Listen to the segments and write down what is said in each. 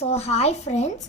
So hi friends,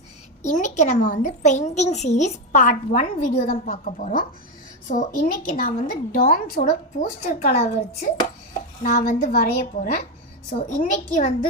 இன்றைக்கி நம்ம வந்து பெயிண்டிங் சீரீஸ் பார்ட் 1 வீடியோ தான் பார்க்க போகிறோம். ஸோ இன்றைக்கி நான் வந்து டாம்ஸோட போஸ்டர் கலர் வச்சு நான் வந்து வரைய போகிறேன். ஸோ இன்றைக்கி வந்து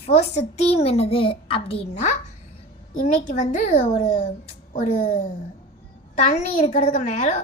ஃபர்ஸ்ட்டு தீம் என்னது அப்படின்னா, இன்றைக்கி வந்து ஒரு தண்ணி இருக்கிறதுக்கு மேலே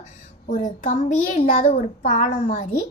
ஒரு கம்பியே இல்லாத ஒரு பாலம் மாதிரி.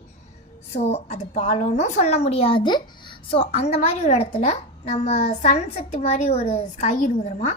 ஸோ அது பாலம்னும் சொல்ல முடியாது. ஸோ அந்த மாதிரி ஒரு இடத்துல நம்ம சன்செட் மாதிரி ஒரு ஸ்கை இருக்குதுமா,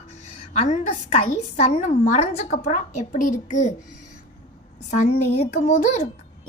அந்த ஸ்கை சன்னு மறைஞ்சக்கப்புறம் எப்படி இருக்குது, சன்னு இருக்கும்போதும்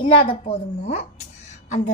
இல்லாத போதுமோ அந்த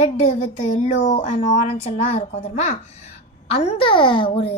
red with yellow and orange எல்லாம் இருக்கும் தெரியுமா, அந்த ஒரு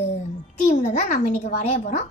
தீமில் தான் நம்ம இன்றைக்கி வரைய போகிறோம்.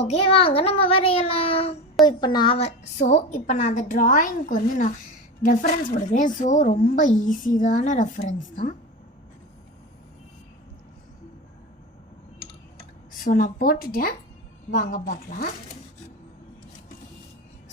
ஓகே, வாங்க நம்ம வரையலாம். இப்போ நான் அந்த ட்ராயிங்க்கு வந்து நான் ரெஃபரன்ஸ் கொடுக்குறேன். ஸோ ரொம்ப ஈஸியான ரெஃபரன்ஸ் தான். ஸோ நான் போட்டுட்டேன், வாங்க பார்க்கலாம்.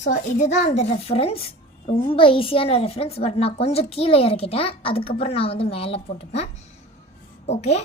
ஸோ இதுதான் அந்த ரெஃபரன்ஸ், ரொம்ப ஈஸியான ரெஃபரன்ஸ். பட் நான் கொஞ்சம் கீழே இறக்கிட்டேன், அதுக்கப்புறம் நான் வந்து மேலே போட்டுப்பேன். ஓகே,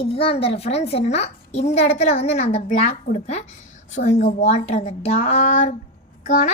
இதுதான் அந்த ரெஃபரன்ஸ். என்னென்னா இந்த இடத்துல வந்து நான் அந்த பிளாக் கொடுப்பேன். ஸோ இங்கே வாட்டர் அந்த டார்க்கான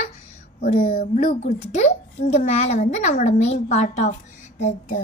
ஒரு ப்ளூ கொடுத்துட்டு, இங்கே மேலே வந்து நம்மளோட main part of that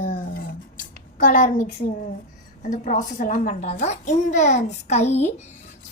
colour mixing அந்த ப்ராசஸ் எல்லாம் பண்ணுறது தான் இந்த ஸ்கை.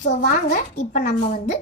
ஸோ வாங்க இப்போ நம்ம வந்து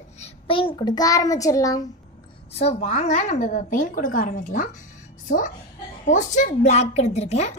பெயிண்ட் கொடுக்க ஆரம்பிச்சிடலாம். ஸோ வாங்க நம்ம இப்போ பெயிண்ட் கொடுக்க ஆரம்பிக்கலாம். ஸோ போஸ்டர் பிளாக் எடுத்திருக்கேன்,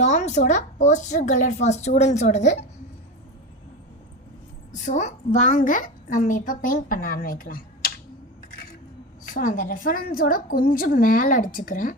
டாம்ஸோட போஸ்டர் கலர் ஃபார் ஸ்டூடெண்ட்ஸோடது. ஸோ வாங்க நம்ம இப்போ பெயிண்ட் பண்ண ஆரம்பிக்கலாம். ஸோ அந்த ரெஃபரன்ஸோட கொஞ்சம் மேலே அடிச்சுக்கிறேன்.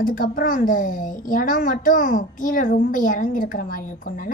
அதுக்கப்புறம் அந்த இடம் மட்டும் கீழே ரொம்ப இறங்கி இருக்கிற மாதிரி இருக்கும்னால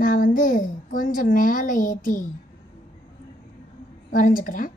நான் வந்து கொஞ்சம் மேலே ஏற்றி வரைஞ்சிக்கிறேன்.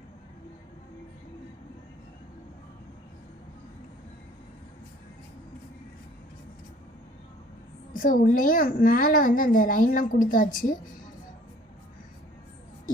ஸோ உள்ளேயும் மேலே வந்து அந்த லைன்லாம் கொடுத்தாச்சு.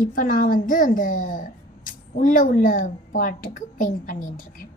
இப்போ நான் வந்து அந்த உள்ள பாட்டுக்கு பெயிண்ட் பண்ணிட்டுருக்கேன்.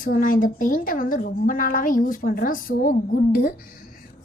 ஸோ நான் இந்த பெயிண்ட்டை வந்து ரொம்ப நாளாகவே யூஸ் பண்ணுறேன். So good.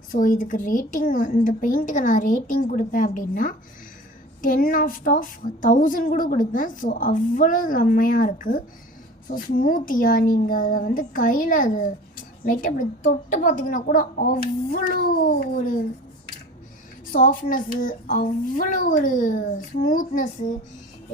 ஸோ இதுக்கு ரேட்டிங், இந்த பெயிண்ட்டுக்கு நான் ரேட்டிங் கொடுப்பேன் அப்படின்னா 10/1000 கூட கொடுப்பேன். ஸோ அவ்வளோ செம்மையாக இருக்குது. ஸோ ஸ்மூத்தியாக நீங்கள் அதை வந்து கையில் அது லைட்டாக அப்படி தொட்டு பார்த்தீங்கன்னா கூட அவ்வளோ ஒரு சாஃப்ட்னஸ்ஸு, அவ்வளோ ஒரு ஸ்மூத்னஸ்ஸு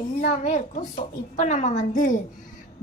எல்லாமே இருக்கும். ஸோ இப்போ நம்ம வந்து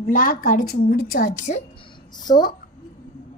பிளாக் அடித்து முடிச்சாச்சு. ஸோ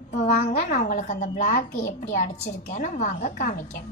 இப்போ வாங்க நான் உங்களுக்கு அந்த பிளாக் எப்படி அடிச்சிருக்கேன்னு வாங்க காமிக்கேன்.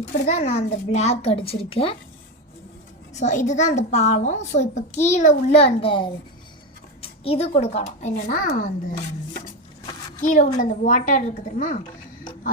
இப்படி தான் நான் அந்த பிளாக் அடிச்சிருக்கேன். ஸோ இதுதான் அந்த பாலம். ஸோ இப்போ கீழே உள்ள அந்த இது கொடுக்கலாம், என்னென்னா அந்த கீழே உள்ள அந்த வாட்டர் இருக்குதுமா,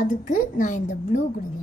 அதுக்கு நான் இந்த ப்ளூ கொடுங்க.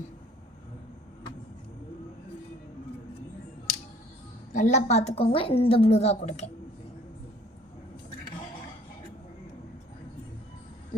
நல்லா பார்த்துக்கோங்க, இந்த ப்ளூ தான் கொடுக்கேன்.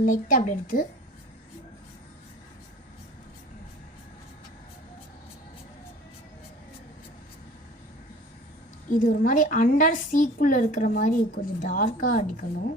லைட்டாக அப்படி எடுத்து இது ஒரு மாதிரி அண்டர் சீக்குள்ளே இருக்கிற மாதிரி கொஞ்சம் டார்க்காக அடிக்கணும்.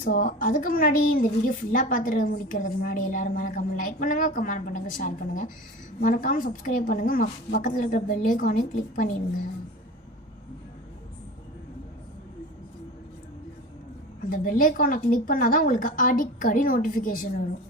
ஸோ அதுக்கு முன்னாடி இந்த வீடியோ ஃபுல்லாக பார்த்துட்டு முடிக்கிறதுக்கு முன்னாடி எல்லோரும் மறக்காமல் லைக் பண்ணுங்கள், கமெண்ட் பண்ணுங்கள், ஷேர் பண்ணுங்கள், மறக்காமல் சப்ஸ்கிரைப் பண்ணுங்கள், பக்கத்தில் இருக்கிற பெல் ஐகானையும் கிளிக் பண்ணிடுங்க. அந்த பெல் ஐகானை கிளிக் பண்ணால் தான் உங்களுக்கு அடிக்கடி நோட்டிஃபிகேஷன் வரும்.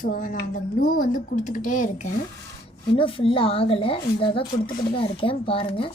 ஸோ நான் அந்த ப்ளூ வந்து கொடுத்துக்கிட்டே இருக்கேன், இன்னும் ஃபுல்லாக ஆகலை, இந்த தான் கொடுத்துக்கிட்டு தான் இருக்கேன் பாருங்கள்.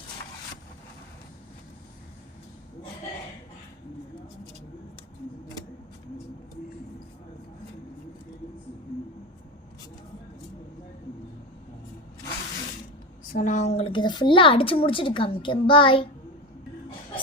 ஸோ நான் உங்களுக்கு இதை ஃபுல்லாக அடித்து முடிச்சுட்டு காமிக்கேன். பாய்.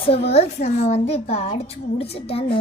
ஸோ வேர்ல்ஸ் நம்ம வந்து இப்போ அடித்து முடிச்சுட்டேன். அந்த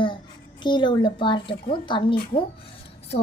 கீழே உள்ள பார்ட்டுக்கும் தண்ணிக்கும். ஸோ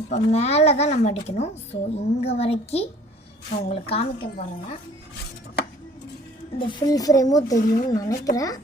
இப்போ மேலே தான் நம்ம அடிக்கணும். ஸோ இங்கே வரைக்கும் நான் உங்களுக்கு காமிக்க பாருங்கள். இந்த ஃபுல் ஃப்ரேமும் தெரியும்னு நினைக்கிறேன்.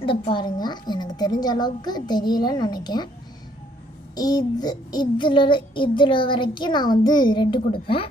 இந்த பாருங்கள், எனக்கு தெரிஞ்ச அளவுக்கு தெரியலன்னு நினைக்கிறேன். இதில் வரைக்கும் நான் வந்து ரெட்டு கொடுப்பேன்.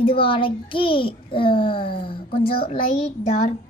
இது வரைக்கும் கொஞ்சம் லைட் டார்க்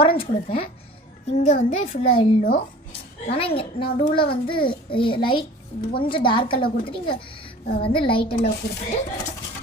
ஆரஞ்சு கொடுப்பேன். இங்கே வந்து ஃபுல்லாக எல்லோ. ஆனால் இங்கே நடுவில் வந்து லைட் கொஞ்சம் டார்க் கலர் கொடுத்துட்டு இங்கே வந்து லைட் எல்லோ கொடுத்துட்டு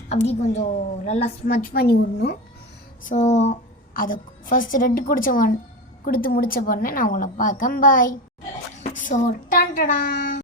அப்படி கொஞ்சம் நல்லா ஸ்மச் பண்ணி விடணும். ஸோ அதை ஃபஸ்ட்டு ரெட்டு கொடுத்து முடித்த உடனே நான் உங்களை பார்க்கேன். பாய். ஸோ டான்டடா.